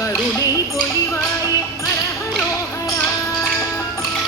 கருணை பொழிவாயே ஹரஹரோஹரா.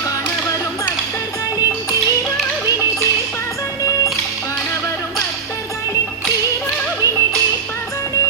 காணவரும் பக்தர்களின் தீராவினை தீர்ப்பவனே, காணவரும் பக்தர்களின் தீராவினை தீர்ப்பவனே,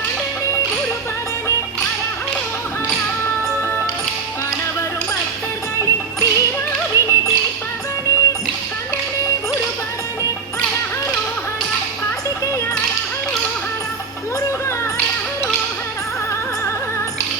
கண்ணனே குருபரனே ஹரஹரோஹரா. காணவரும் பக்தர்களின் தீராவினை தீர்ப்பவனே, கண்ணனே குருபரனே ஹரஹரோஹரா. கார்த்திகேயா ஹரஹரோஹரா, முருகா ஹரஹரோஹரா.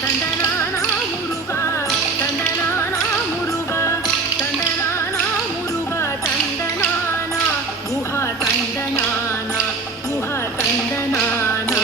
தந்தனானா முருகா, தந்தனானா முருகா, தந்தனானா முருகா, தந்தனானா குஹா, தந்தனானா குஹா, தந்தனானா.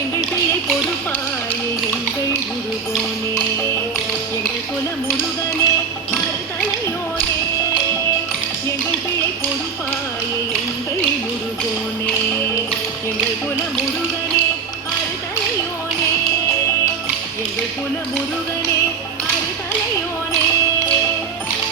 எங்கள் பிள்ளை பொறுப்பாயே எங்கள் குருவோனே, எங்கள் குல முருகனே அருதலையோனே. எங்கள் பிள்ளை பொறுப்பாயே எங்கள் முருகோனே, எங்கள் குல முருகனே அருதலையோனே. எங்கள் குல முருகனே அருதலையோனே.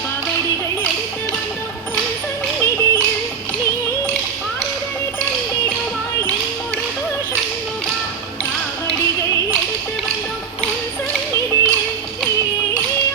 காவடிகள் எடுத்து வந்தோம் உன் சந்நிதியில், நீ ஆறுதலை தந்திடுவாய் என் முருக சண்முகா. காவடிகள் எடுத்து வந்தோம் உன் சந்நிதியில், நீ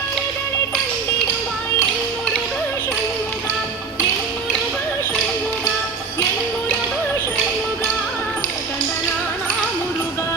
ஆறுதலை தந்திடுவாய் என் முருக சண்முகா. என் முருக சண்முகா, என் முருக சண்முகா. தந்தனானா முருகா,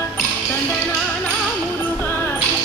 தந்தனானா முருகா,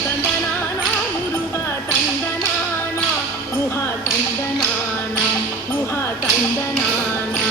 தந்தனானா முருகா, தந்தனானா குஹா, தந்தனானா குஹா, தந்தனானா.